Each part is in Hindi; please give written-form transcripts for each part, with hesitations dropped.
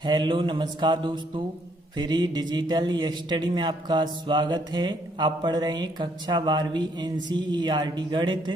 हेलो नमस्कार दोस्तों। फ्री डिजिटल स्टडी में आपका स्वागत है। आप पढ़ रहे हैं कक्षा 12वीं एनसीईआरटी गणित,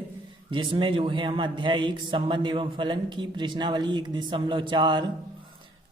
जिसमें जो है हम अध्याय 1 संबंध एवं फलन की प्रश्नावली 1.4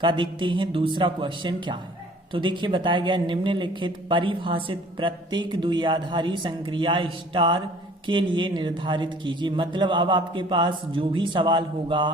का देखते हैं। दूसरा क्वेश्चन क्या है, तो देखिए बताया गया निम्नलिखित परिभाषित प्रत्येक द्विआधारी संक्रिया स्टार के लिए निर्धारित कीजिए। मतलब अब आपके पास जो भी सवाल होगा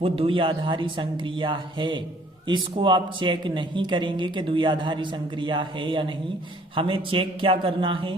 वो द्विआधारी संक्रिया है। इसको आप चेक नहीं करेंगे कि द्विआधारी संक्रिया है या नहीं। हमें चेक क्या करना है,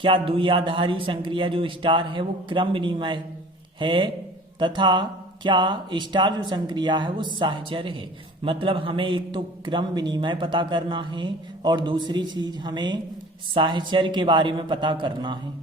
क्या द्विआधारी संक्रिया जो स्टार है वो क्रम विनिमय है तथा क्या स्टार जो संक्रिया है वो साहचर्य है। मतलब हमें एक तो क्रम विनिमय पता करना है और दूसरी चीज हमें साहचर्य के बारे में पता करना है।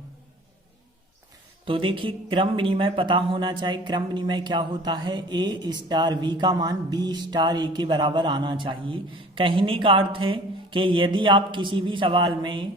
तो देखिए क्रम विनिमय पता होना चाहिए। क्रम विनिमय क्या होता है, ए स्टार बी का मान बी स्टार ए के बराबर आना चाहिए। कहने का अर्थ है कि यदि आप किसी भी सवाल में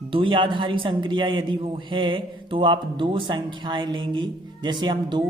द्विआधारी संक्रिया यदि वो है तो आप दो संख्याएं लेंगे। जैसे हम 2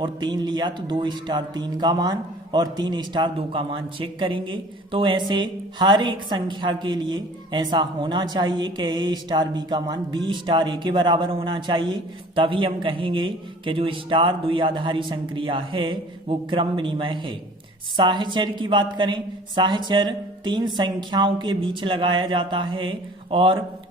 और 3 लिया तो 2 स्टार 3 का मान और 3 स्टार 2 का मान चेक करेंगे। तो ऐसे हर एक संख्या के लिए ऐसा होना चाहिए कि ए स्टार बी का मान बी स्टार ए के बराबर होना चाहिए। तभी हम कहेंगे कि जो स्टार द्विआधारी संक्रिया है वो क्रम विनिमय है। साहचर्य की बात करें, साहचर्य 3 संख्याओं के बीच लगाया जाता है और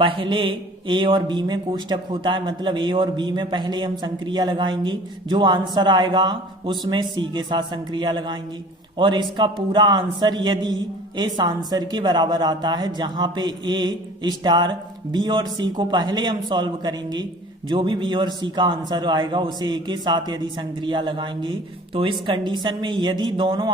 पहले ए और बी में कोष्टक होता है। मतलब ए और बी में पहले हम संक्रिया लगाएंगे, जो आंसर आएगा उसमें सी के साथ संक्रिया लगाएंगे और इसका पूरा आंसर यदि इस आंसर के बराबर आता है जहां पे ए स्टार बी और सी को पहले हम सॉल्व करेंगे, जो भी बी और सी का आंसर आएगा उसे ए के साथ यदि संक्रिया लगाएंगे तो इस कंडीशन में यदि दोनों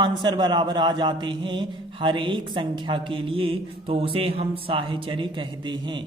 आंसर बराबर आ जाते हैं हर एक संख्या के लिए तो उसे हम साहचर्य कहते हैं।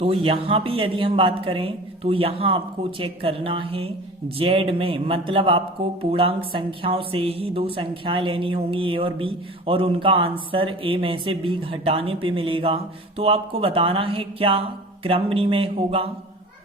तो यहाँ पे यदि हम बात करें तो यहाँ आपको चेक करना है जेड में, मतलब आपको पूर्णांक संख्याओं से ही 2 संख्याएं लेनी होंगी ए और बी और उनका आंसर ए में से बी घटाने पे मिलेगा। तो आपको बताना है क्या क्रम विनिमय होगा,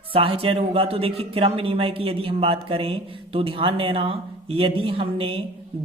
साहचर्य होगा। तो देखिए क्रम विनिमय की यदि हम बात करें तो ध्यान देना, यदि हमने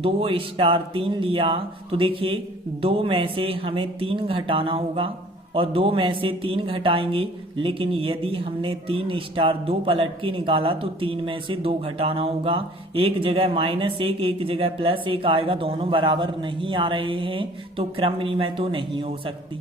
2 स्टार 3 लिया तो देखिए 2 में से हमें 3 घटाना होगा और 2 में से 3 घटाएंगे। लेकिन यदि हमने 3 स्टार 2 पलट के निकाला तो 3 में से 2 घटाना होगा। एक जगह -1 एक जगह +1 आएगा, दोनों बराबर नहीं आ रहे हैं तो क्रम विनिमय तो नहीं हो सकती।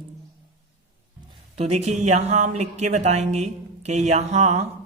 तो देखिए यहाँ हम लिख के बताएंगे कि यहाँ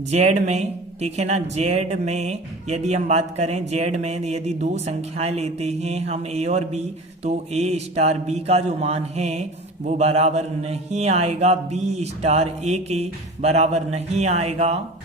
जेड में, ठीक है ना, जेड में यदि हम बात करें, जेड में यदि 2 संख्याएं लेते हैं हम ए और बी तो ए स्टार बी का जो मान है वो बराबर नहीं आएगा बी स्टार ए के बराबर नहीं आएगा।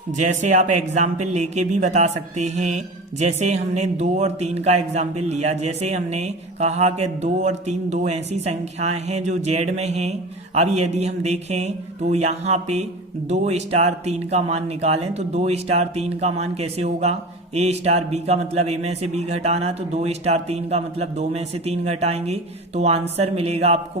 जैसे आप एग्जाम्पल लेके भी बता सकते हैं, जैसे हमने 2 और 3 का एग्जाम्पल लिया। जैसे हमने कहा कि 2 और 3 दो ऐसी संख्याएं हैं जो जेड में हैं। अब यदि हम देखें तो यहाँ पे 2 स्टार 3 का मान निकालें तो 2 स्टार 3 का मान कैसे होगा, ए स्टार बी का मतलब ए में से बी घटाना, तो 2 स्टार 3 का मतलब 2 में से 3 घटाएंगे तो आंसर मिलेगा आपको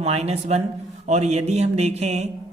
-1। और यदि हम देखें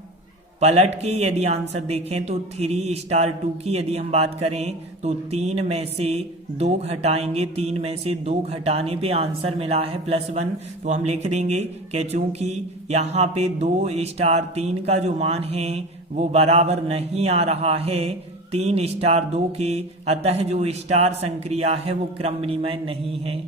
पलट के यदि आंसर देखें तो 3 स्टार 2 की यदि हम बात करें तो 3 में से 2 घटाएंगे, 3 में से 2 घटाने पे आंसर मिला है +1। तो हम लिख देंगे कि चूंकि यहाँ पे 2 स्टार 3 का जो मान है वो बराबर नहीं आ रहा है 3 स्टार 2 के, अतः जो स्टार संक्रिया है वो क्रम विनिमय नहीं है।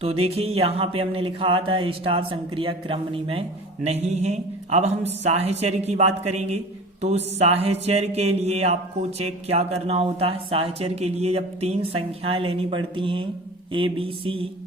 तो देखिए यहाँ पे हमने लिखा था स्टार संक्रिया क्रम विनिमय नहीं है। अब हम साहचर्य की बात करेंगे तो साहचर्य के लिए आपको चेक क्या करना होता है। साहचर्य के लिए जब 3 संख्याएं लेनी पड़ती हैं ए बी सी,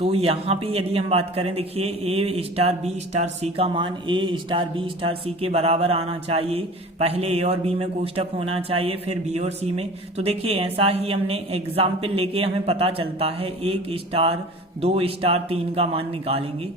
तो यहाँ पे यदि हम बात करें, देखिए ए स्टार बी स्टार सी का मान ए स्टार बी स्टार सी के बराबर आना चाहिए। पहले ए और बी में कोष्टक होना चाहिए, फिर बी और सी में। तो देखिए ऐसा ही हमने एग्जाम्पल लेके हमें पता चलता है 1 स्टार 2 स्टार 3 का मान निकालेंगे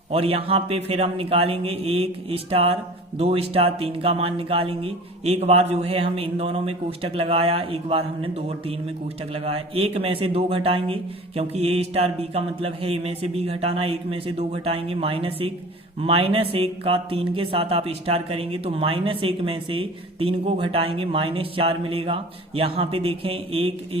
और यहाँ पे फिर हम निकालेंगे 1 स्टार 2 स्टार 3 का मान निकालेंगे। एक बार जो है हम इन दोनों में कोष्टक लगाया, एक बार हमने 2 और 3 में कोष्टक लगाया। एक में से 2 घटाएंगे क्योंकि ए स्टार बी का मतलब है ए में से बी घटाना, एक में से 2 घटाएंगे -1, -1 का 3 के साथ आप स्टार करेंगे तो -1 में से 3 को घटाएंगे -4 मिलेगा। यहाँ पे देखें 1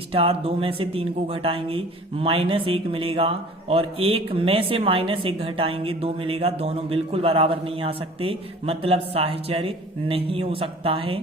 स्टार 2 में से 3 को घटाएंगे -1 मिलेगा, और 1 में से -1 घटाएंगे 2 मिलेगा। दोनों बिल्कुल बराबर नहीं आ सकते, मतलब साहचर्य नहीं हो सकता है।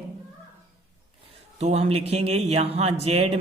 तो हम लिखेंगे यहाँ जेड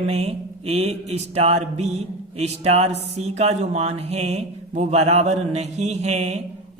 में ए स्टार बी स्टार सी का जो मान है वो बराबर नहीं है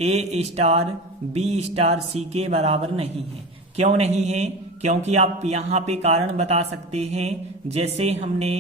ए स्टार बी स्टार सी के बराबर नहीं है। क्यों नहीं है? क्योंकि आप यहाँ पे कारण बता सकते हैं, जैसे हमने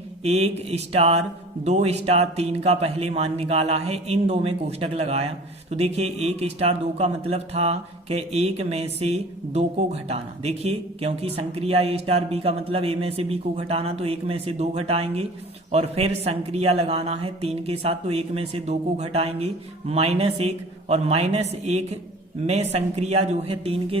1 स्टार 2 स्टार 3 का पहले मान निकाला है, इन 2 में कोष्टक लगाया तो देखिए 1 स्टार 2 का मतलब था कि 1 में से 2 को घटाना। देखिए क्योंकि संक्रिया ए स्टार बी का मतलब ए में से बी को घटाना, तो 1 में से 2 घटाएंगे और फिर संक्रिया लगाना है 3 के साथ, तो 1 में से 2 को घटाएंगे -1, और -1 में संक्रिया जो है 3 के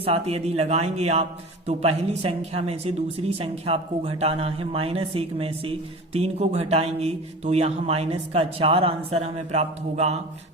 साथ यदि लगाएंगे आप तो पहली संख्या में से दूसरी संख्या आपको घटाना है, -1 में से 3 को घटाएंगे तो यहाँ -4 आंसर हमें प्राप्त होगा।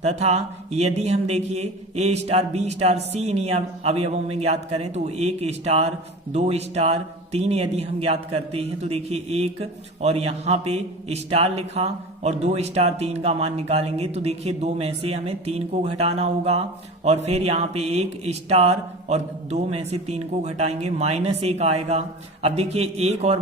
तथा यदि हम देखिए ए स्टार बी स्टार सी इन्हीं अवयवों में ज्ञात करें तो 1 स्टार 2 स्टार 3 यदि हम ज्ञात करते हैं तो देखिए 1 और यहाँ पे स्टार लिखा और 2 स्टार 3 का मान निकालेंगे तो देखिए 2 में से हमें 3 को घटाना होगा, और फिर यहाँ पे 1 स्टार और 2 में से 3 को घटाएंगे -1 आएगा। अब देखिए 1 और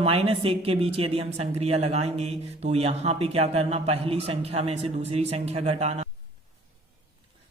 -1 के बीच यदि हम संक्रिया लगाएंगे तो यहाँ पे क्या करना, पहली संख्या में से दूसरी संख्या घटाना।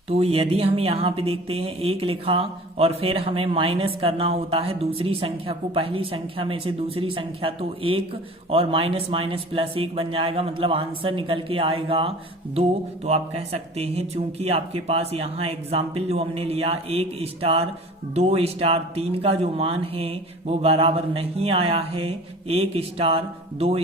तो यदि हम यहाँ पे देखते हैं 1 लिखा और फिर हमें माइनस करना होता है दूसरी संख्या को पहली संख्या में से दूसरी संख्या, तो 1 और -+1 बन जाएगा, मतलब आंसर निकल के आएगा 2। तो आप कह सकते हैं चूंकि आपके पास यहाँ एग्जाम्पल जो हमने लिया 1 स्टार 2 स्टार 3 का जो मान है वो बराबर नहीं आया है 1 स्टार 2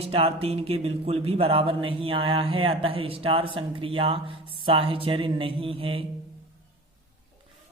स्टार 3 के, बिल्कुल भी बराबर नहीं आया है, अतः स्टार संक्रिया साहचर्य नहीं है।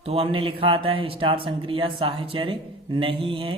तो हमने लिखा था स्टार संक्रिया साहचर्य नहीं है।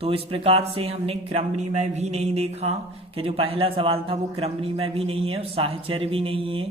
तो इस प्रकार से हमने क्रमनिर्णय भी नहीं देखा कि जो पहला सवाल था वो क्रमनिर्णय भी नहीं है और साहचर्य भी नहीं है।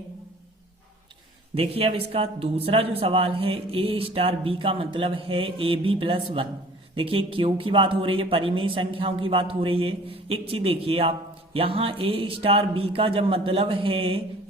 देखिए अब इसका दूसरा जो सवाल है ए स्टार बी का मतलब है ए बी +1। देखिए क्यों की बात हो रही है, परिमेय संख्याओं की बात हो रही है। एक चीज देखिए आप, यहाँ ए स्टार बी का जब मतलब है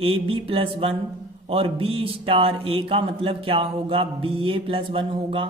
ए बी +1 और बी स्टार ए का मतलब क्या होगा, बी ए +1 होगा।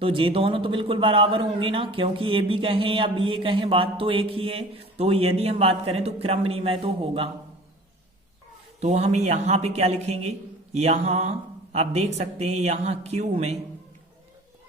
तो ये दोनों तो बिल्कुल बराबर होंगे ना, क्योंकि ए बी कहें या बी ए कहें बात तो एक ही है। तो यदि हम बात करें तो क्रमनिर्णय तो होगा। तो हम यहाँ पे क्या लिखेंगे, यहाँ आप देख सकते हैं यहाँ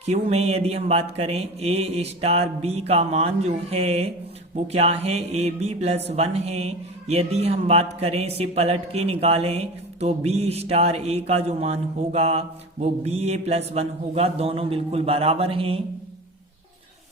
क्यू में यदि हम बात करें ए स्टार बी का मान जो है वो क्या है, ए बी +1 है। यदि हम बात करें इसे पलट के निकालें तो बी स्टार ए का जो मान होगा वो बी ए +1 होगा, दोनों बिल्कुल बराबर हैं।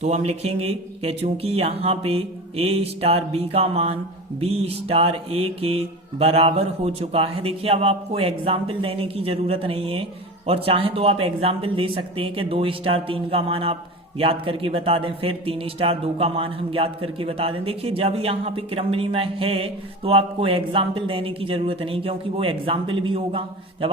तो हम लिखेंगे कि चूंकि यहाँ पे ए स्टार बी का मान बी स्टार ए के बराबर हो चुका है। देखिए अब आपको एग्जाम्पल देने की जरूरत नहीं है, और चाहे तो आप एग्जाम्पल दे सकते हैं कि 2 स्टार 3 का मान आप ज्ञात करके बता दें, फिर 3 स्टार 2 का मान हम ज्ञात करके बता दें। देखिए जब यहाँ पे क्रमनिर्णय है तो आपको एग्जाम्पल देने की जरूरत नहीं, क्योंकि वो एग्जाम्पल भी होगा। जब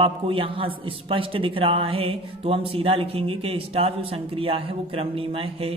आपको यहाँ स्पष्ट दिख रहा है तो हम सीधा लिखेंगे कि स्टार जो संक्रिया है वो क्रमनिर्णय है।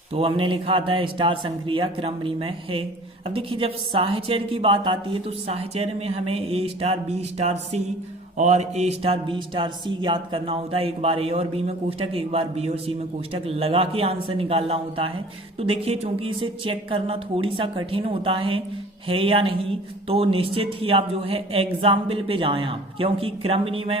तो हमने लिखा था स्टार संक्रिया क्रमनिर्णय है। अब देखिए जब साहचर्य की बात आती है तो साहचर्य में हमें ए स्टार बी स्टार सी और ए स्टार बी स्टार सी याद करना होता है। एक बार ए और बी में कोष्टक, एक बार बी और सी में कोष्टक लगा के आंसर निकालना होता है। तो देखिए चूंकि इसे चेक करना थोड़ी सा कठिन होता है या नहीं, तो निश्चित ही आप जो है एग्जाम्पल पे जाएं आप, क्योंकि क्रमनिर्णय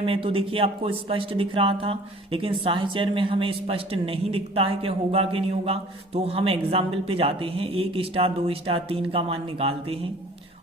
में तो देखिए आपको स्पष्ट दिख रहा था, लेकिन साहचर्य में हमें स्पष्ट नहीं दिखता है कि होगा कि नहीं होगा। तो हम एग्जाम्पल पे जाते हैं, 1 स्टार 2 स्टार 3 का मान निकालते हैं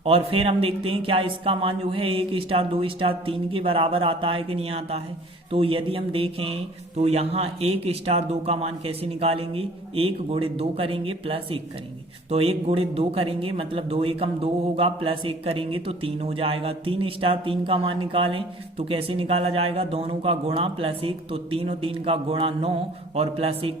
और फिर हम देखते हैं क्या इसका मान जो है 1 स्टार 2 स्टार 3 के बराबर आता है कि नहीं आता है। तो यदि हम देखें तो यहाँ 1 स्टार 2 का मान कैसे निकालेंगे, 1 गुणित 2 करेंगे प्लस 1 करेंगे, तो 1 गुणित 2 करेंगे मतलब 2 एकम 2 होगा, प्लस 1 करेंगे तो 3 हो जाएगा। 3 स्टार 3 का मान निकालें तो कैसे निकाला जाएगा, दोनों का गुणा प्लस 1, तो 3 और 3 का गुणा 9 और प्लस 1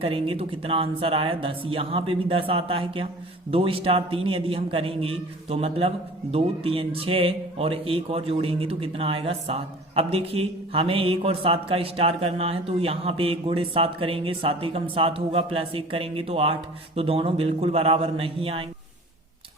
करेंगे तो कितना आंसर आया 10। यहाँ पे भी 10 आता है क्या, 2 स्टार 3 यदि हम करेंगे तो मतलब 2 3 6 और 1 और जोड़ेंगे तो कितना आएगा 7। अब देखिए हमें 1 और 7 का स्टार करना है, तो यहाँ पे 1 गुणित 7 करेंगे, 7 एकम 7 होगा, प्लस 1 करेंगे तो 8, तो दोनों बिल्कुल बराबर नहीं आएंगे,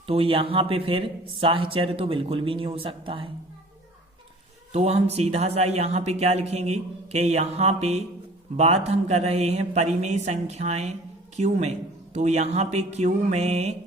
तो यहाँ पे फिर साहचर्य तो बिल्कुल भी नहीं हो सकता है। तो हम सीधा सा यहाँ पे क्या लिखेंगे कि यहाँ पे बात हम कर रहे हैं परिमेय संख्याएं Q में, तो यहाँ पे Q में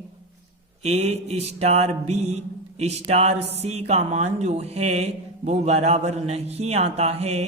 A star B star C का मान जो है वो बराबर नहीं आता है,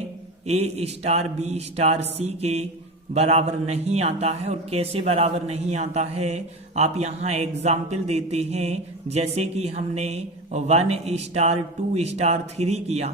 A star B star C के बराबर नहीं आता है। और कैसे बराबर नहीं आता है, आप यहाँ एग्जाम्पल देते हैं, जैसे कि हमने 1 स्टार 2 स्टार 3 किया,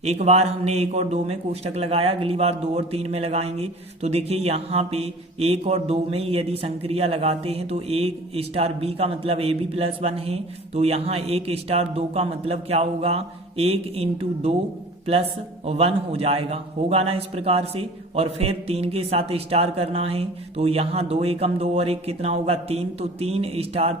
एक बार हमने 1 और 2 में कोष्टक लगाया, अगली बार 2 और 3 में लगाएंगे, तो देखिए यहाँ पे 1 और 2 में यदि संक्रिया लगाते हैं तो 1 स्टार बी का मतलब ए बी प्लस 1 है, तो यहाँ 1 स्टार 2 का मतलब क्या होगा, 1 इंटू 2 प्लस 1 हो जाएगा, होगा ना इस प्रकार से। और फिर 3 के साथ स्टार करना है, तो यहाँ 2 एकम 2 और 1 कितना होगा 3, तो 3 स्टार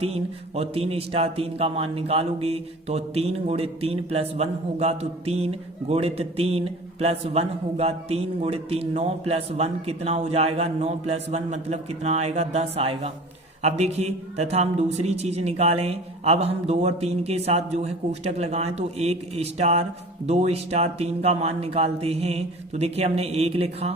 3 और 3 स्टार 3 का मान निकालोगे तो 3 गुणित 3 प्लस 1 होगा, तो 3 गुणित 3 प्लस 1 होगा, 3 गुणित 3 9 प्लस 1 कितना हो जाएगा, 9 प्लस 1 मतलब कितना आएगा 10 आएगा। अब देखिए तथा हम दूसरी चीज निकालें, अब हम 2 और 3 के साथ जो है कोष्टक लगाएं, तो 1 स्टार 2 स्टार 3 का मान निकालते हैं, तो देखिए हमने 1 लिखा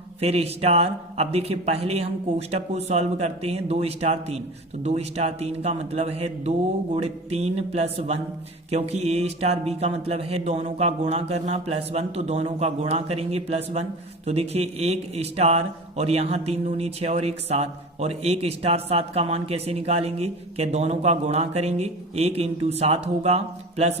फिर स्टार। अब देखिए पहले हम कोष्टक को सॉल्व करते हैं, 2 स्टार 3, तो 2 स्टार 3 का मतलब है 2 गुणित 3 प्लस 1, क्योंकि ए स्टार बी का मतलब है दोनों का गुणा करना प्लस 1, तो दोनों का गुणा करेंगे प्लस 1, तो देखिए 1 स्टार और यहाँ 3 दूनी 6 और 1 7, और 1 स्टार 7 का मान कैसे निकालेंगे कि दोनों का गुणा करेंगे, 1 इंटू 7 होगा प्लस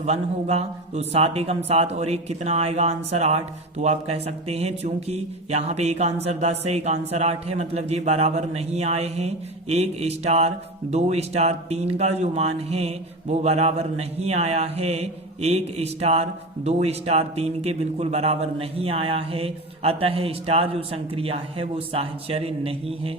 1 होगा, तो 7 एकम 7 और 1 कितना आएगा आंसर 8। तो आप कह सकते हैं चूंकि यहाँ पे एक आंसर 10 है एक आंसर 8 है, मतलब ये बराबर नहीं आए हैं। 1 स्टार 2 स्टार 3 का जो मान है वो बराबर नहीं आया है, 1 स्टार 2 स्टार 3 के बिल्कुल बराबर नहीं आया है, अतः स्टार जो संक्रिया है वो साहचर्य नहीं है।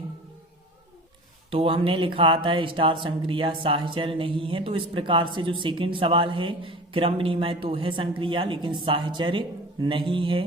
तो हमने लिखा था स्टार संक्रिया साहचर्य नहीं है। तो इस प्रकार से जो सेकंड सवाल है, क्रम विनिमय तो है संक्रिया लेकिन साहचर्य नहीं है।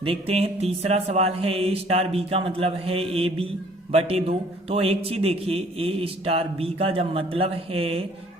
देखते हैं तीसरा सवाल है, ए स्टार बी का मतलब है ए बी बटे 2। तो एक चीज देखिए, ए स्टार बी का जब मतलब है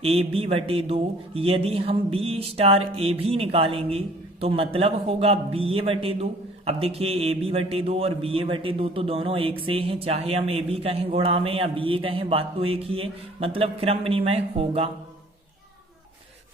ए बी बटे 2, यदि हम बी स्टार ए भी निकालेंगे तो मतलब होगा बी ए बटे 2। अब देखिए ए बी बटे 2 और बी ए बटे 2 तो दोनों एक से हैं, चाहे हम ए बी कहें गुणा में या बी ए कहें, बात तो एक ही है, मतलब क्रम विनिमय होगा।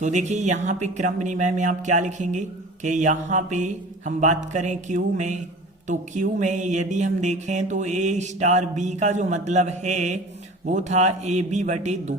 तो देखिए यहाँ पे क्रम विनिमय में आप क्या लिखेंगे कि यहाँ पे हम बात करें क्यू में, तो क्यू में यदि हम देखें तो ए स्टार बी का जो मतलब है वो था ए बी बटे 2,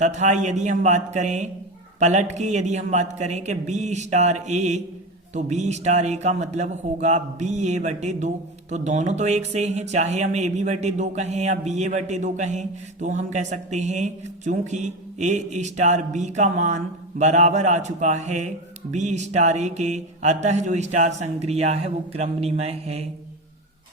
तथा यदि हम बात करें पलट के, यदि हम बात करें कि बी स्टार ए, तो बी स्टार ए का मतलब होगा बी ए बटे 2। तो दोनों तो एक से हैं, चाहे हम ए बी बटे 2 कहें या बी ए बटे 2 कहें, तो हम कह सकते हैं चूंकि ए स्टार बी का मान बराबर आ चुका है बी स्टार ए के, अतः जो स्टार संक्रिया है वो क्रम विनिमय है।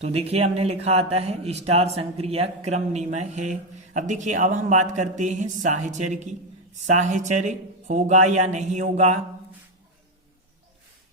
तो देखिए हमने लिखा आता है स्टार संक्रिया क्रम विनिमय है। अब देखिए अब हम बात करते हैं साहचर्य की, साहचर्य होगा या नहीं होगा।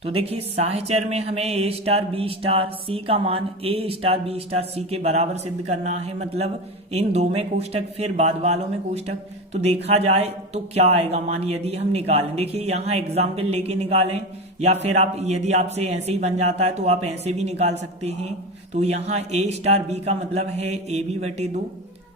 तो देखिए साहचर्य में हमें ए स्टार बी स्टार सी का मान ए स्टार बी स्टार सी के बराबर सिद्ध करना है, मतलब इन दो में कोष्टक फिर बाद वालों में कोष्टक। तो देखा जाए तो क्या आएगा मान यदि हम निकालें, देखिए यहाँ एग्जाम्पल लेके निकालें, या फिर आप यदि आपसे ऐसे ही बन जाता है तो आप ऐसे भी निकाल सकते हैं। तो यहाँ ए स्टार बी का मतलब है ए बी बटे 2,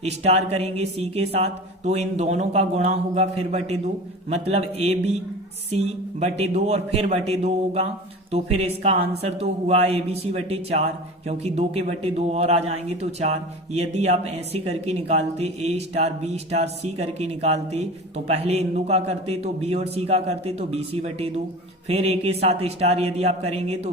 स्टार करेंगे सी के साथ तो इन दोनों का गुणा होगा फिर बटे 2, मतलब ए बी ABC/2 और फिर बटे 2 होगा। तो फिर इसका आंसर तो हुआ ABC/4, क्योंकि 2 के बटे 2 और आ जाएंगे तो 4। यदि आप ऐसे करके निकालते A*B*C करके निकालते तो पहले इन दो का करते तो B और C का करते तो BC/2, फिर A के साथ स्टार यदि आप करेंगे तो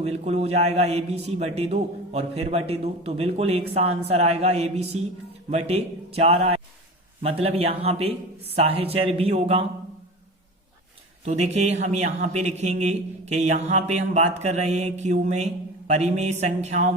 बिल्कुल हो जाएगा ABC/2 और फिर बटे 2। तो बिल्कुल एक सा आंसर आएगा ABC/4 आएगा, मतलब यहाँ पे साहचर्य भी होगा। तो देखिए हम यहाँ पे लिखेंगे कि यहाँ पे हम बात कर रहे हैं क्यू में परिमेय संख्याओं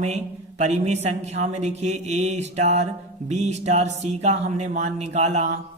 में देखिए A*B*C का हमने मान निकाला।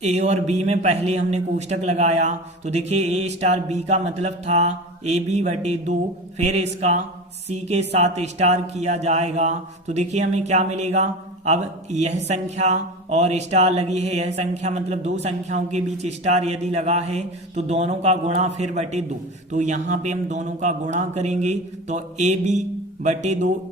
ए और बी में पहले हमने कोष्टक लगाया तो देखिए A*B का मतलब था AB/2, फिर इसका C के साथ स्टार किया जाएगा तो देखिए हमें क्या मिलेगा। अब यह संख्या और स्टार लगी है, यह संख्या मतलब दो संख्याओं के बीच स्टार यदि लगा है तो दोनों का गुणा फिर बटे 2। तो यहाँ पे हम दोनों का गुणा करेंगे तो AB/2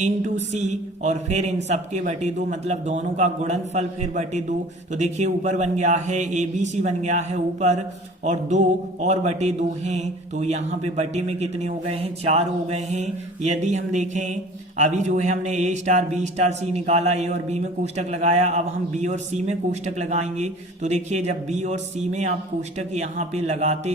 इंटू C और फिर इन सब के बटे 2, मतलब दोनों का गुणनफल फिर बटे 2। तो देखिए ऊपर बन गया है ABC बन गया है ऊपर और 2 और बटे 2 हैं, तो यहाँ पे बटे में कितने हो गए हैं, 4 हो गए हैं। यदि हम देखें अभी जो है हमने A*B*C निकाला, A और B में कोष्टक लगाया, अब हम B और C में कोष्टक लगाएंगे। तो देखिए जब B और C में आप कोष्टक यहाँ पे लगाते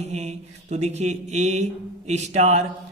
हैं तो देखिए A*,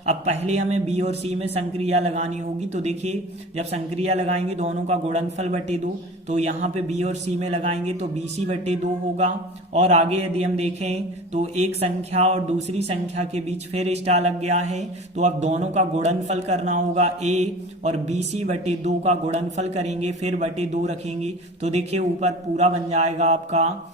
अब पहले हमें B और C में संक्रिया लगानी होगी। तो देखिए जब संक्रिया लगाएंगे दोनों का गुणनफल बटे 2, तो यहाँ पे B और C में लगाएंगे तो BC/2 होगा। और आगे यदि हम देखें तो एक संख्या और दूसरी संख्या के बीच फिर स्टार लग गया है, तो अब दोनों का गुणनफल करना होगा। A और BC/2 का गुणनफल करेंगे फिर बटे 2 रखेंगे तो देखिए ऊपर पूरा बन जाएगा आपका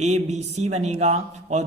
ABC बनेगा और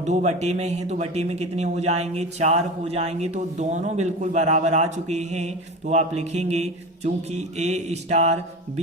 2 बटे में है तो बटे में कितने हो जाएंगे, 4 हो जाएंगे। तो दोनों बिल्कुल बराबर आ चुके हैं। तो आप लिखेंगे चूंकि A*B*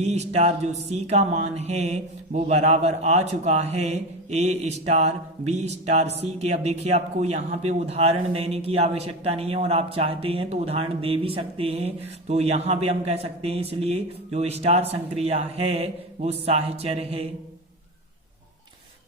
जो C का मान है वो बराबर आ चुका है A*B*C के। अब देखिए आपको यहाँ पे उदाहरण देने की आवश्यकता नहीं है और आप चाहते हैं तो उदाहरण दे भी सकते हैं। तो यहाँ पे हम कह सकते हैं इसलिए जो स्टार संक्रिया है वो साहचर्य है।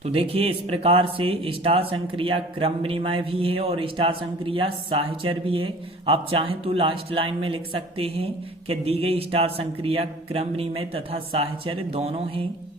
तो देखिए इस प्रकार से स्टार संक्रिया क्रम विनिमय भी है और स्टार संक्रिया साहचर्य भी है। आप चाहें तो लास्ट लाइन में लिख सकते हैं कि दी गई स्टार संक्रिया क्रम विनिमय तथा साहचर्य दोनों हैं।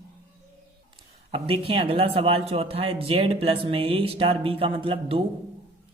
अब देखें अगला सवाल चौथा है, Z+ में A*B का मतलब 2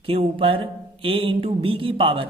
के ऊपर A इंटू B की पावर।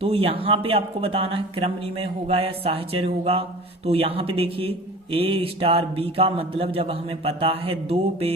तो यहाँ पे आपको बताना है क्रम विनिमय होगा या साहचर्य होगा। तो यहाँ पे देखिए A*B का मतलब जब हमें पता है 2 पे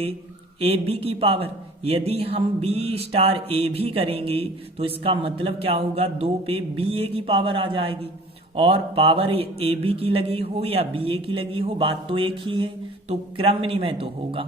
AB की पावर, यदि हम B*A भी करेंगे तो इसका मतलब क्या होगा, 2 पे BA की पावर आ जाएगी। और पावर AB की लगी हो या BA की लगी हो बात तो एक ही है, तो क्रम विनिमय तो होगा।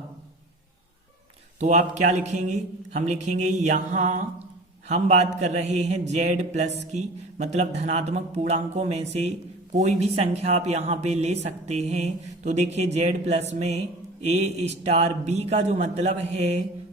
तो आप क्या लिखेंगे, हम लिखेंगे यहाँ हम बात कर रहे हैं Z+ की, मतलब धनात्मक पूर्णांकों में से कोई भी संख्या आप यहाँ पे ले सकते हैं। तो देखिए Z+ में A*B का जो मतलब है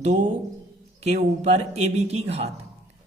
2 के ऊपर AB की घात,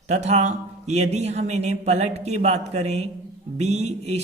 तथा यदि हम इन्हें पलट के बात करें B*A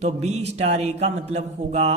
तो B*A का मतलब होगा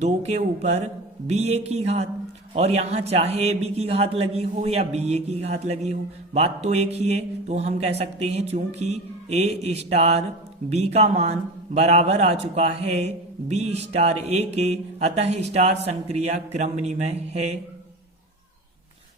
2 के ऊपर BA की घात। और यहाँ चाहे AB की घात लगी हो या BA की घात लगी हो बात तो एक ही है। तो हम कह सकते हैं चूंकि A*B का मान बराबर आ चुका है B*A के, अतः स्टार संक्रिया क्रम विनिमय है।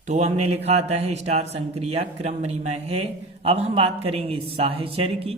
तो हमने लिखा अतः स्टार संक्रिया क्रम विनिमय है। अब हम बात करेंगे साहचर्य की।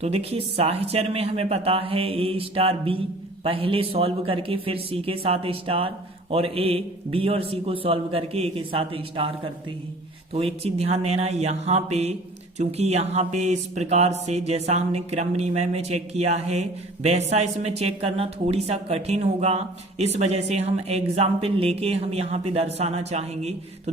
तो देखिए साहचर्य में हमें पता है A*B पहले सॉल्व करके फिर C के साथ स्टार, और A B और C को सॉल्व करके A के साथ स्टार करते हैं। तो एक चीज ध्यान देना, यहाँ पे चूंकि यहाँ पे इस प्रकार से जैसा हमने क्रम विनिमय में चेक किया है वैसा इसमें चेक करना थोड़ी सा कठिन होगा। इस वजह से हम एग्जाम्पल लेके हम यहाँ पे दर्शाना चाहेंगे। तो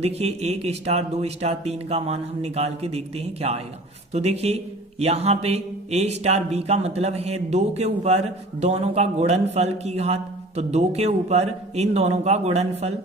देखिए 1 स्टार 2 स्टार 3 का मान हम निकाल के देखते हैं क्या आएगा। तो देखिए यहाँ पे A*B का मतलब है 2 के ऊपर दोनों का गुणनफल की घात, तो 2 के ऊपर इन दोनों का गुणनफल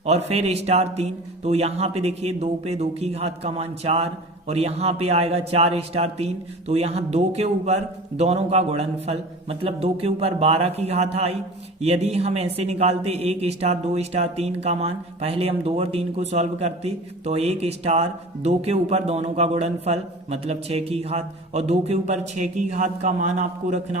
और फिर स्टार 3। तो यहाँ पे देखिए 2 पे 2 की घात का मान 4, और यहाँ पे आएगा 4 स्टार 3, तो यहाँ 2 के ऊपर दोनों का गुणनफल, मतलब 2 के ऊपर 12 की घात आई। यदि हम ऐसे निकालते 1 स्टार 2 स्टार 3 का मान, पहले हम 2 और 3 को सॉल्व करते, तो 1 स्टार 2 के ऊपर दोनों का गुणनफल मतलब 6 की घात, और 2 के ऊपर 6 की घात का मान आपको रखना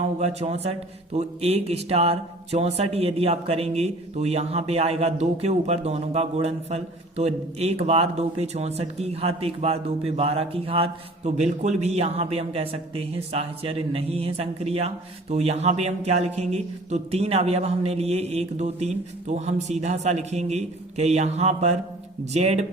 होगा 64, तो 1 स्टार 64 यदि आप करेंगे तो यहाँ पे आएगा 2 के ऊपर दोनों का गुणनफल, तो एक बार 2 पे 64 की घात, एक बार 2 पे 12 की घात, तो बिल्कुल भी यहाँ पे हम कह सकते हैं साहचर्य नहीं है संक्रिया। तो यहाँ पे हम क्या लिखेंगे, तो 3 अवयव हमने लिए 1 2 3, तो हम सीधा सा लिखेंगे कि यहाँ पर Z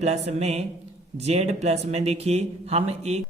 प्लस में देखिए हम एक,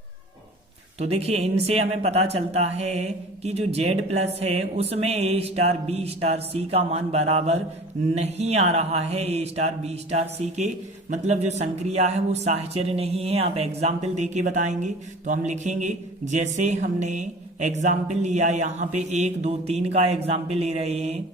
तो देखिए इनसे हमें पता चलता है कि जो Z प्लस है उसमें A star B star C का मान बराबर नहीं आ रहा है A star B star C के, मतलब जो संक्रिया है वो साहचर्य नहीं है। आप एग्जाम्पल दे के बताएंगे, तो हम लिखेंगे जैसे हमने एग्जाम्पल लिया, यहाँ पे 1 2 3 का एग्जाम्पल ले रहे हैं,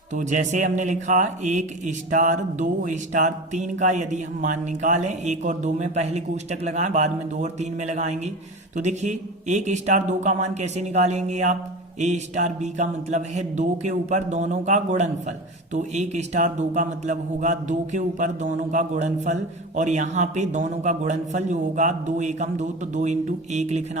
तो जैसे हमने लिखा 1 स्टार 2 स्टार 3 का यदि हम मान निकालें, 1 और 2 में पहले कोष्टक लगाएं, बाद में 2 और 3 में लगाएंगे, तो देखिए 1 स्टार 2 का मान कैसे निकालेंगे आप, A स्टार B का मतलब है 2 के ऊपर दोनों का गुणनफल, तो 1 स्टार 2 का मतलब होगा 2 के ऊपर दोनों का गुणनफल, और यहाँ पे दोनों का गुणनफल जो होगा 2 एकम 2, तो 2 इंटू 1 लिखना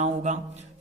होगा,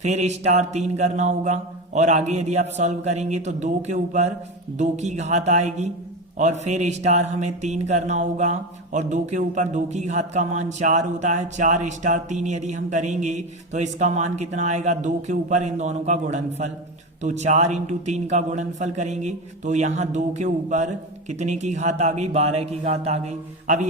फिर स्टार 3 करना होगा, और आगे यदि आप सॉल्व करेंगे तो 2 के ऊपर 2 की घात आएगी, और फिर स्टार हमें 3 करना होगा, और 2 के ऊपर 2 की घात का मान 4 होता है, 4 स्टार 3 यदि हम करेंगे तो इसका मान कितना आएगा, 2 के ऊपर इन दोनों का गुणनफल, तो 4 इंटू 3 का गुणनफल करेंगे, तो यहाँ 2 के ऊपर कितने की घात आ गई, 12 की घात आ गई। अब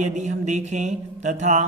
यदि हम देखें तथा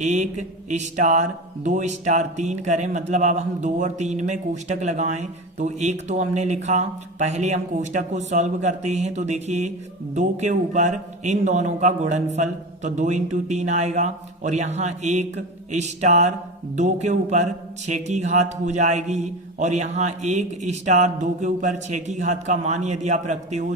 1 स्टार 2 स्टार 3 करें, मतलब अब हम 2 और 3 में कोष्टक लगाएं, तो 1 तो हमने लिखा, पहले हम कोष्टक को सॉल्व करते हैं, तो देखिए 2 के ऊपर इन दोनों का गुणनफल, तो 2 इंटू 3 आएगा, और यहाँ 1 स्टार 2 के ऊपर 6 की घात हो जाएगी, और यहाँ 1 स्टार 2 के ऊपर 6 की घात का मान यदि आप रखते हो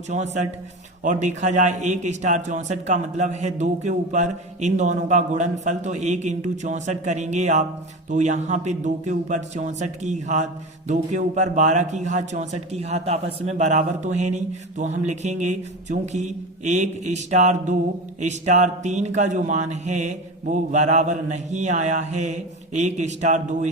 64, और देखा जाए 1 स्टार 64 का मतलब है 2 के ऊपर इन दोनों का गुणनफल, तो 1 इंटू 64 करेंगे आप, तो यहाँ पे 2 के ऊपर 64 की घात, 2 के ऊपर 12 की घात, 64 की घात आपस में बराबर तो है नहीं, तो हम लिखेंगे चूंकि 1 स्टार 2 स्टार 3 का जो मान है वो बराबर नहीं आया है 1 स्टार 2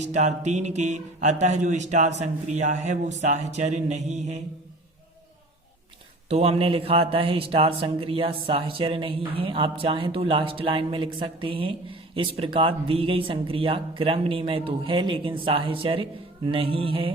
स्टार 3 के, अतः जो स्टार संक्रिया है वो साहचर्य नहीं है। तो हमने लिखा आता है स्टार संक्रिया साहचर्य नहीं है। आप चाहें तो लास्ट लाइन में लिख सकते हैं, इस प्रकार दी गई संक्रिया क्रम नियमय तो है लेकिन साहचर्य नहीं है।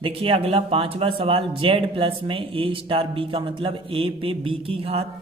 देखिए अगला 5वां सवाल, Z प्लस में A स्टार B का मतलब A पे B की घात।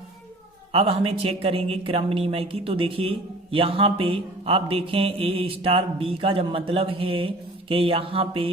अब हमें चेक करेंगे क्रम नियमय की, तो देखिए यहाँ पे आप देखें A स्टार B का जब मतलब है कि यहाँ पे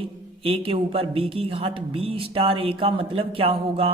A के ऊपर B की घात, B स्टार A का मतलब क्या होगा,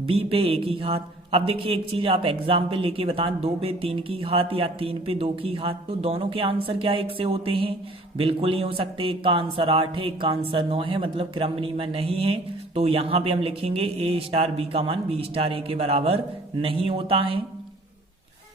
B पे A की घात। अब देखिए एक चीज आप एग्जाम्पल लेके बताएं, 2 पे 3 की घात या 3 पे 2 की घात, तो दोनों के आंसर क्या एक से होते हैं, बिल्कुल नहीं हो सकते। एक का आंसर 8 है, एक का आंसर 9 है, मतलब क्रम नियमय नहीं है। तो यहाँ पे हम लिखेंगे A स्टार B का मान B स्टार A के बराबर नहीं होता है।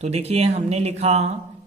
तो देखिए हमने लिखा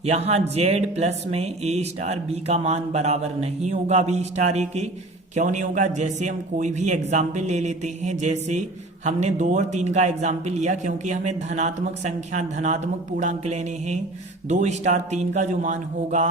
यहाँ Z प्लस में A स्टार B का मान बराबर नहीं होगा B स्टार A के। क्यों नहीं होगा, जैसे हम कोई भी एग्जाम्पल ले लेते हैं, जैसे हमने 2 और 3 का एग्जाम्पल लिया, क्योंकि हमें धनात्मक संख्या धनात्मक पूर्णांक लेने हैं। 2 स्टार 3 का जो मान होगा,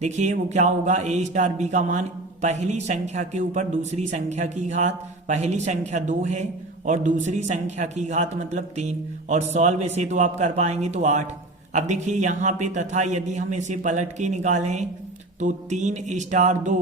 देखिए वो क्या होगा, A स्टार B का मान पहली संख्या के ऊपर दूसरी संख्या की घात, पहली संख्या 2 है और दूसरी संख्या की घात मतलब 3, और सॉल्व ऐसे तो आप कर पाएंगे तो 8। अब देखिए यहाँ पे तथा यदि हम इसे पलट के निकालें तो 3 स्टार 2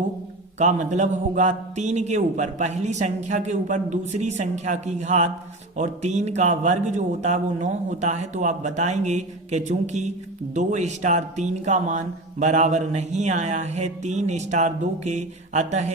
का मतलब होगा 3 के ऊपर पहली संख्या के ऊपर दूसरी संख्या की घात, और 3 का वर्ग जो होता है वो 9 होता है। तो आप बताएंगे कि चूंकि 2 स्टार 3 का मान बराबर नहीं आया है 3 स्टार 2 के, अतः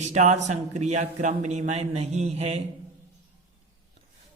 स्टार संक्रिया क्रम नियमय नहीं है।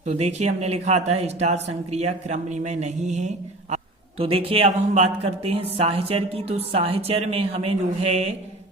तो देखिए हमने लिखा था स्टार संक्रिया क्रम नियमय नहीं है। तो देखिए अब हम बात करते हैं साहचर्य की। तो साहचर्य में हमें जो है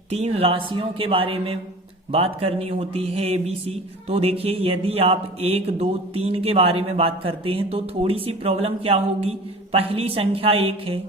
3 राशियों के बारे में बात करनी होती है ABC। तो देखिए यदि आप 1 2 3 के बारे में बात करते हैं तो थोड़ी सी प्रॉब्लम क्या होगी, पहली संख्या 1 है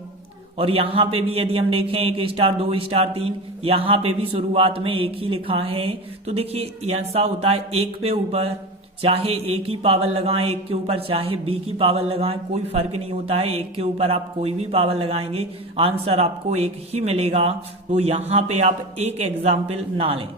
और यहाँ पे भी यदि हम देखें 1 स्टार 2 स्टार 3, यहाँ पे भी शुरुआत में 1 ही लिखा है। तो देखिए ऐसा होता है, 1 पे ऊपर चाहे A की पावर लगाएं 1 के ऊपर, चाहे B की पावर लगाएं, कोई फर्क नहीं होता है। 1 के ऊपर आप कोई भी पावर लगाएंगे आंसर आपको 1 ही मिलेगा। तो यहाँ पे आप एक एग्जाम्पल ना लें,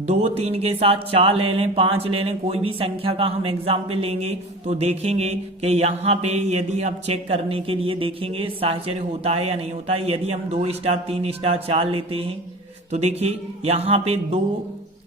2 3 के साथ 4 ले लें, 5 ले लें, कोई भी संख्या का हम एग्जाम्पल लेंगे तो देखेंगे कि यहाँ पे यदि आप चेक करने के लिए देखेंगे साहचर्य होता है या नहीं होता है। यदि हम 2 स्टार 3 स्टार 4 लेते हैं तो देखिए यहाँ पे 2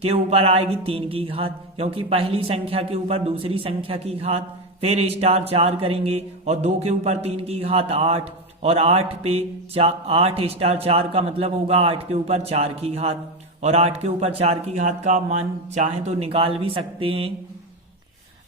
के ऊपर आएगी 3 की घात, क्योंकि पहली संख्या के ऊपर दूसरी संख्या की घात, फिर स्टार 4 करेंगे और 2 के ऊपर 3 की घात 8, और 8 पे 8 स्टार 4 का मतलब होगा 8 के ऊपर 4 की घात, और 8 के ऊपर 4 की घात का मान चाहे तो निकाल भी सकते हैं।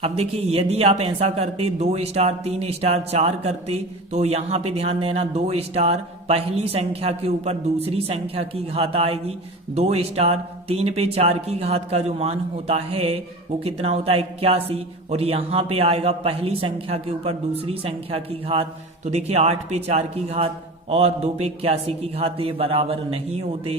अब देखिए यदि आप ऐसा करते 2 स्टार 3 स्टार 4 करते तो यहाँ पे ध्यान देना 2 स्टार पहली संख्या के ऊपर दूसरी संख्या की घात आएगी, 2 स्टार 3 पे 4 की घात का जो मान होता है वो कितना होता है 81, और यहाँ पे आएगा पहली संख्या के ऊपर दूसरी संख्या की घात। तो देखिए 8 पे 4 की घात और 2 पे 81 की घात ये बराबर नहीं होते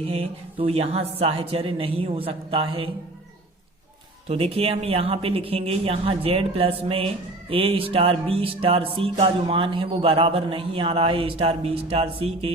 हैं, तो यहाँ साहचर्य नहीं हो सकता है। तो देखिए हम यहाँ पे लिखेंगे, यहाँ Z प्लस में A star B star C का जो मान है वो बराबर नहीं आ रहा है A star B star C के।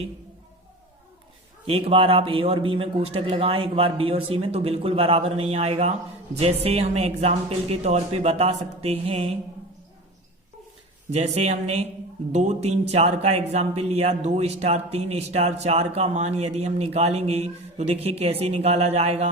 एक बार आप A और B में कोष्टक लगाएं, एक बार B और C में, तो बिल्कुल बराबर नहीं आएगा। जैसे हम एग्जाम्पल के तौर पे बता सकते हैं, जैसे हमने 2 3 4 का एग्जाम्पल लिया, 2 स्टार 3 स्टार 4 का मान यदि हम निकालेंगे तो देखिए कैसे निकाला जाएगा।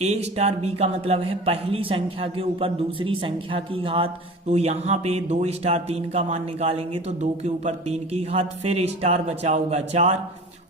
A स्टार B का मतलब है पहली संख्या के ऊपर दूसरी संख्या की घात, तो यहाँ पे 2 स्टार 3 का मान निकालेंगे तो 2 के ऊपर 3 की घात, फिर स्टार बचा होगा 4,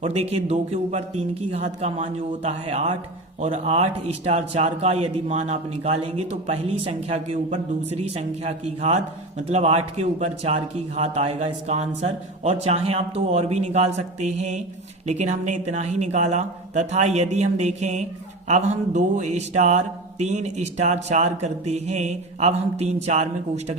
और देखिए 2 के ऊपर 3 की घात का मान जो होता है 8, और 8 स्टार 4 का यदि मान आप निकालेंगे तो पहली संख्या के ऊपर दूसरी संख्या की घात मतलब 8 के ऊपर 4 की घात आएगा इसका आंसर। और चाहे आप तो और भी निकाल सकते हैं, लेकिन हमने इतना ही निकाला। तथा यदि हम देखें अब हम 2 स्टार 3 स्टार 4 करते हैं, अब हम 3 4 में कोष्टक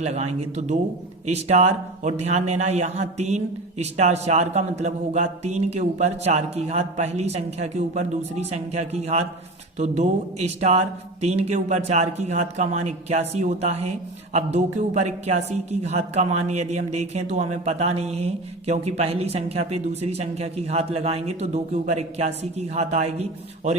लगाएंगे तो 2 स्टार, और ध्यान देना यहाँ 3 स्टार 4 का मतलब होगा 3 के ऊपर 4 की घात, पहली संख्या के ऊपर दूसरी संख्या की घात, तो 2 स्टार 3 के ऊपर 4 की घात का मान 81 होता है। अब 2 के ऊपर 81 की घात का मान यदि हम देखें तो हमें पता नहीं है, क्योंकि पहली संख्या पे दूसरी संख्या की घात लगाएंगे तो 2 के ऊपर 81 की घात आएगी, और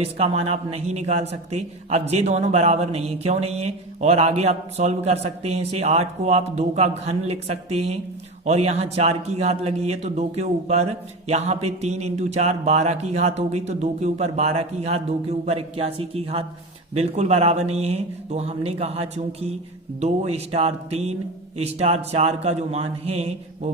इसका मान आप नहीं निकाल सकते। अब ये दोनों बराबर नहीं है, क्यों नहीं है, और आगे आप सॉल्व कर सकते हैं इसे। 8 को आप 2 का घन लिख सकते हैं, और यहाँ 4 की घात लगी है तो 2 के ऊपर यहाँ पे 3 × 4 12 की घात हो गई, तो 2 के ऊपर 12 की घात, 2 के ऊपर 81 की घात, बिल्कुल बराबर नहीं है। तो हमने कहा चूंकि 2 स्टार 3 स्टार 4 का जो मान है वो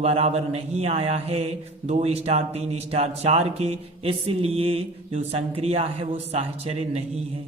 बराबर नहीं आया है 2 स्टार 3 स्टार 4 के, इसलिए जो संक्रिया है वो साहचर्य नहीं है।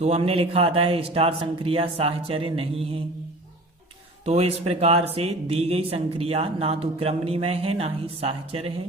तो हमने लिखा आता है स्टार संक्रिया साहचर्य नहीं है। तो इस प्रकार से दी गई संक्रिया ना तो क्रमनिमय है ना ही साहचर्य है।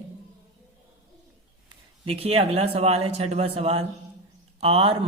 देखिए अगला सवाल है 6वां सवाल, R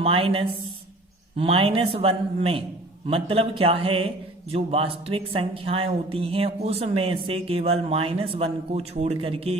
-1 में मतलब क्या है, जो वास्तविक संख्याएं होती हैं उसमें से केवल -1 को छोड़ करके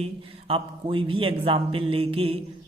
आप कोई भी एग्जाम्पल लेके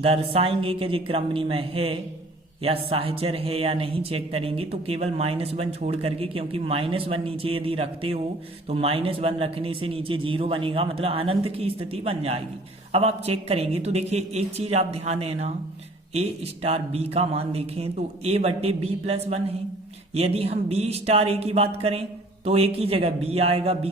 दर्शाएंगे कि ये क्रमनिमय है या साहचर्य है या नहीं चेक करेंगे। तो केवल -1 छोड़ करके, क्योंकि -1 नीचे यदि रखते हो तो -1 रखने से नीचे 0 बनेगा, मतलब अनंत की स्थिति बन जाएगी। अब आप चेक करेंगे तो देखिए एक चीज आप ध्यान देना, A स्टार B का मान देखें तो A/B+1 है। यदि हम B स्टार A की बात करें तो A की जगह B आएगा, B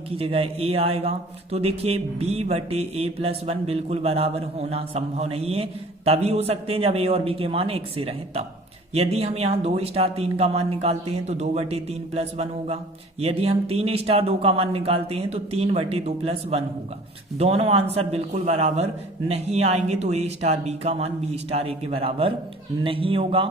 की जगह A आएगा। तो देखिए B/A+1 बिल्कुल बराबर होना संभव नहीं है, तभी हो सकते हैं जब A और B के मान एक से रहे तब। यदि हम यहाँ 2 स्टार 3 का मान निकालते हैं तो 2/3+1 होगा। यदि हम 3 स्टार 2 का मान निकालते हैं तो 3/2+1 होगा। दोनों आंसर बिल्कुल बराबर नहीं आएंगे, तो A स्टार B का मान B स्टार A के बराबर नहीं होगा।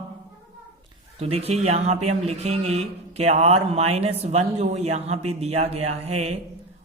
तो देखिए यहाँ पे हम लिखेंगे कि R-1 जो यहाँ पे दिया गया है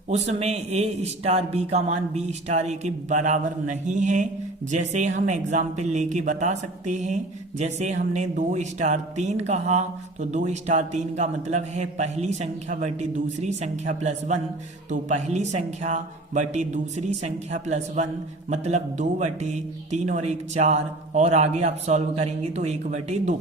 उसमें A स्टार B का मान B स्टार A के बराबर नहीं है, जैसे हम एग्जाम्पल लेके बता सकते हैं। जैसे हमने 2 स्टार 3 कहा तो 2 स्टार 3 का मतलब है पहली संख्या बटे दूसरी संख्या प्लस 1। तो पहली संख्या बटे दूसरी संख्या प्लस 1 मतलब 2 बटे 3 और 1 4, और आगे आप सॉल्व करेंगे तो 1 बटे 2।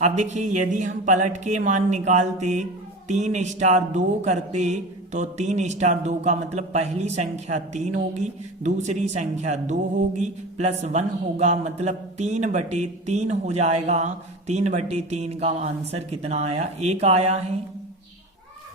अब देखिए यदि हम पलट के मान निकालते 3 स्टार 2 करते तो 3 स्टार 2 का मतलब पहली संख्या 3 होगी, दूसरी संख्या 2 होगी, प्लस 1 होगा, मतलब 3 बटे 3 हो जाएगा। 3 बटे 3 का आंसर कितना आया? 1 आया है।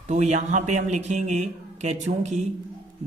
तो यहाँ पे हम लिखेंगे कि चूंकि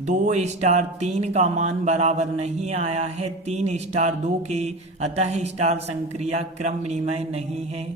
2 स्टार 3 का मान बराबर नहीं आया है 3 स्टार 2 के, अतः स्टार संक्रिया क्रम विनिमय नहीं है।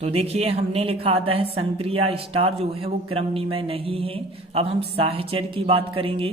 तो देखिए हमने लिखा था है संक्रिया स्टार जो है वो क्रम विनिमय नहीं है। अब हम साहचर्य की बात करेंगे।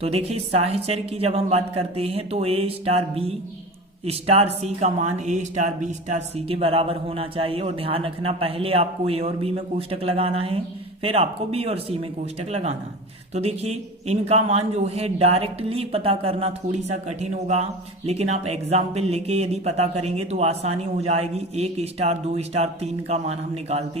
तो देखिए साहचर्य की जब हम बात करते हैं तो ए स्टार बी स्टार सी का मान ए स्टार बी स्टार सी के बराबर होना चाहिए। और ध्यान रखना पहले आपको ए और बी में कोष्टक लगाना है, फिर आपको बी और सी में कोष्टक लगाना है। तो देखिए इनका मान जो है डायरेक्टली पता करना थोड़ी सा कठिन होगा, लेकिन आप एग्जाम्पल लेके यदि पता करेंगे तो आसानी हो जाएगी। 1 स्टार 2 स्टार 3 का मान हम निकालते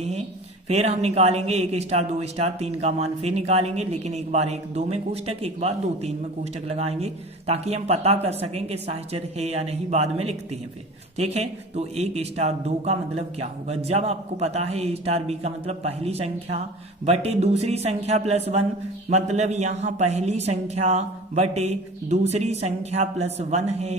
हैं, फिर हम निकालेंगे 1 स्टार 2 स्टार 3 का मान फिर निकालेंगे, लेकिन एक बार 1 2 में कोष्टक, एक बार 2 3 में कोष्टक लगाएंगे ताकि हम पता कर सकें कि साहचर्य है या नहीं। बाद में लिखते हैं फिर, ठीक है। तो 1 स्टार 2 का मतलब क्या होगा? जब आपको पता है ए स्टार बी का मतलब पहली संख्या बटे दूसरी संख्या प्लस 1, मतलब यहाँ पहली संख्या बटे दूसरी संख्या प्लस 1 है,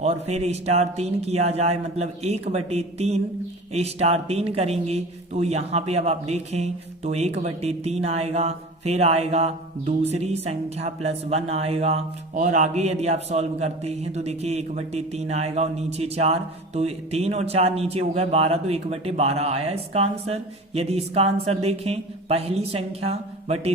और फिर स्टार 3 किया जाए मतलब 1 बटे 3 स्टार 3 करेंगे तो यहाँ पे अब आप देखें तो 1 बटे 3 आएगा, फिर आएगा दूसरी संख्या प्लस 1 आएगा, और आगे यदि आप सॉल्व करते हैं तो देखिए 1 बटे 3 आएगा और नीचे 4, तो 3 और 4 नीचे हो गए 12, तो 1 बटे 12 आया इसका आंसर। यदि इसका आंसर देखें पहली संख्या बटे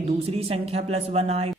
दूसरी संख्या प्लस 1 आएगा,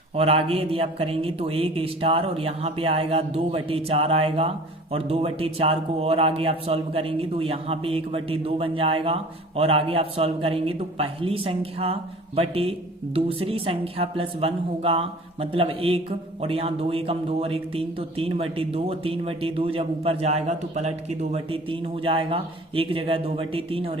और आगे यदि आप करेंगे तो 1 स्टार और यहाँ पे आएगा 2 बटे 4 आएगा, और 2 बटे 4 को और आगे आप सॉल्व करेंगे तो यहाँ पे 1 बटे 2 बन जाएगा, और आगे आप सॉल्व करेंगे तो पहली संख्या बटे दूसरी संख्या प्लस 1 होगा, मतलब 1, और यहाँ 2 एकम 2 और 1 3, तो 3 बटे 2, 3 बटे 2 जब ऊपर जाएगा तो पलट के 2 बटे 3 हो जाएगा। एक जगह 2 बटे 3 और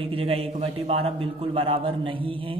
एक जगह 1 बटे 12 बिल्कुल बराबर नहीं है,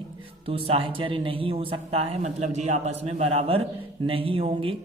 तो साहचर्य नहीं हो सकता है, मतलब ये आपस में बराबर नहीं होंगे।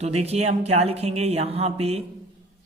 तो देखिए हम क्या लिखेंगे यहाँ पे,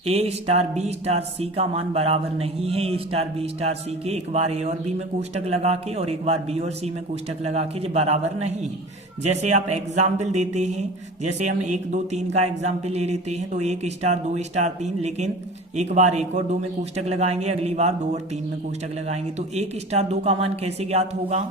ए स्टार बी स्टार सी का मान बराबर नहीं है ए स्टार बी स्टार सी के। एक बार ए और बी में कोष्टक लगा के और एक बार बी और सी में कोष्टक लगा के, जो बराबर नहीं है। जैसे आप एग्जाम्पल देते हैं, जैसे हम 1 2 3 का एग्जाम्पल ले लेते हैं तो 1 स्टार 2 स्टार 3, लेकिन एक बार 1 और 2 में कोष्टक लगाएंगे, अगली बार 2 और 3 में कोष्टक लगाएंगे। तो 1 स्टार 2 का मान कैसे ज्ञात होगा?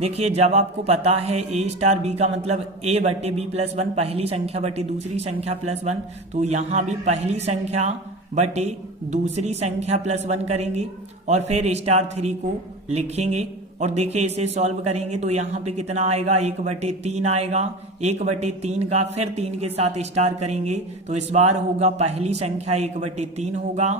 देखिए जब आपको पता है ए स्टार बी का मतलब ए बटे बी प्लस 1, पहली संख्या बटे दूसरी संख्या प्लस 1, तो यहाँ भी पहली संख्या बटे दूसरी संख्या प्लस 1 करेंगे और फिर स्टार 3 को लिखेंगे, और देखिए इसे सॉल्व करेंगे तो यहाँ पे कितना आएगा? 1 बटे 3 आएगा। 1 बटे 3 का फिर 3 के साथ स्टार करेंगे तो इस बार होगा पहली संख्या 1 बटे 3 होगा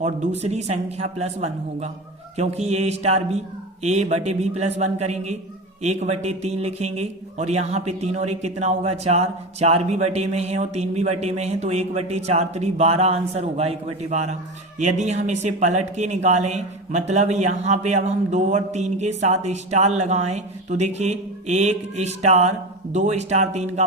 और दूसरी संख्या प्लस 1 होगा, क्योंकि ए स्टार बी ए बटे बी प्लस 1 करेंगे, 1 बटे 3 लिखेंगे, और यहाँ पे 3 और 1 कितना होगा? 4, 4 भी बटे में है और 3 भी बटे में है, तो 1 बटे 4 3 12 आंसर होगा 1 बटे 12। यदि हम इसे पलट के निकालें, मतलब यहाँ पे अब हम 2 और 3 के साथ स्टार लगाएं तो देखिए 1 स्टार 2 स्टार 3 का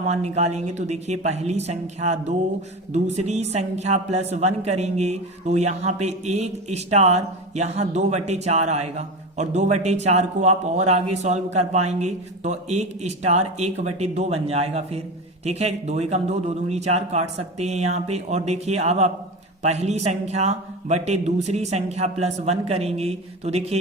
मान निकालेंगे तो देखिए पहली संख्या 2, दूसरी संख्या प्लस 1 करेंगे तो यहाँ पे 1 स्टार यहाँ 2 बटे 4 आएगा, और 2 बटे 4 को आप और आगे सॉल्व कर पाएंगे तो 1 स्टार 1 बटे 2 बन जाएगा फिर, ठीक है। 2 एकम 2, 2 दूनी 4 काट सकते हैं यहाँ पे, और देखिए अब आप पहली संख्या बटे दूसरी संख्या प्लस 1 करेंगे तो देखिए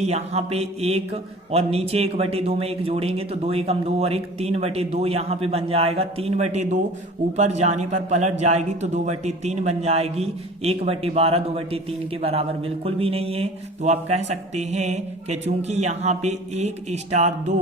यहाँ पे 1 और नीचे 1 बटे 2 में 1 जोड़ेंगे तो 2 एकम 2 और 1 3 बटे 2 यहाँ पे बन जाएगा। 3 बटे 2 ऊपर जाने पर पलट जाएगी तो 2 बटे 3 बन जाएगी। 1 बटे 12 2 बटे 3 के बराबर बिल्कुल भी नहीं है, तो आप कह सकते हैं कि चूंकि यहाँ पे 1 स्टार 2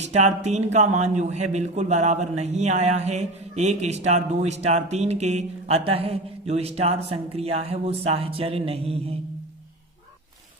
स्टार 3 का मान जो है बिल्कुल बराबर नहीं आया है 1 स्टार 2 स्टार 3 के, अतः जो स्टार संक्रिया है वो साहचर्य नहीं है।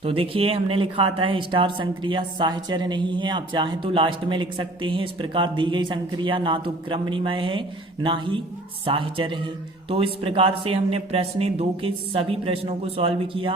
तो देखिए हमने लिखा आता है स्टार संक्रिया साहचर्य नहीं है, आप चाहें तो लास्ट में लिख सकते हैं। इस प्रकार दी गई संक्रिया ना तो क्रमनिमय है ना ही साहचर्य है। तो इस प्रकार से हमने प्रश्न 2 के सभी प्रश्नों को सॉल्व किया।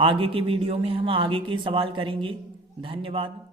आगे के वीडियो में हम आगे के सवाल करेंगे। धन्यवाद।